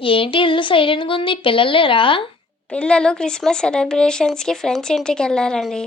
ఏంటి ఇల్లు సైలెంట్గా ఉంది? పిల్లలు లేరా? పిల్లలు క్రిస్మస్ సెలబ్రేషన్స్కి ఫ్రెండ్స్ ఇంటికి వెళ్ళారండి.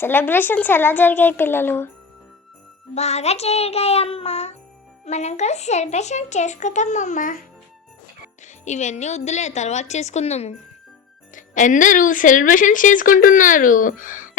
సెలబ్రేషన్స్ ఎలా జరిగాయి పిల్లలు? బాగా జరిగాయమ్మా. మనం కూడా సెలబ్రేషన్ చేసుకుందామమ్మా. ఇవన్నీ వద్దులే, తర్వాత చేసుకుందాము. అందరూ సెలబ్రేషన్ చేసుకుంటున్నారు.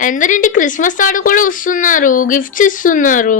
అందరింటి క్రిస్మస్ తాడు కూడా వస్తున్నారు, గిఫ్ట్స్ ఇస్తున్నారు,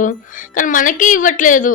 కానీ మనకే ఇవ్వట్లేదు.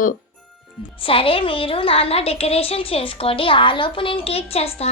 సరే, మీరు నాన్న డెకరేషన్ చేసుకోండి, ఆలోపు నేను కేక్ చేస్తా.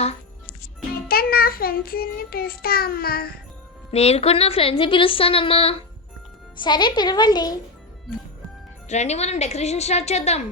అయితే నా ఫ్రెండ్స్ని పిలుస్తా అమ్మా. నేను కూడా నా ఫ్రెండ్స్ని పిలుస్తానమ్మా. సరే, పిలవండి. రండి, మనం డెకరేషన్ స్టార్ట్ చేద్దాం.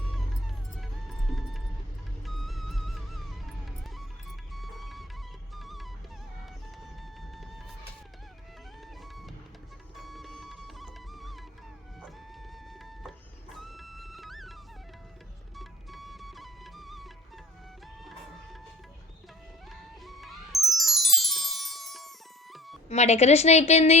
మా డెకరేషన్ అయిపోయింది.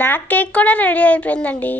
నా కేక్ కూడా రెడీ అయిపోయిందండి.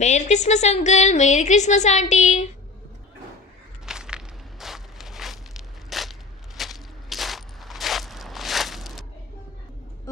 Merry Christmas uncle, merry Christmas aunty.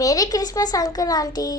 Merry Christmas uncle aunty.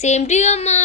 Same to you అమ్మా.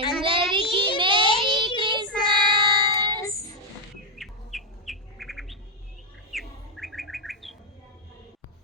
అందరికీ మేరీ క్రిస్మస్.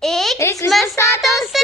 ఏ క్రిస్మస్ తాత వస్తే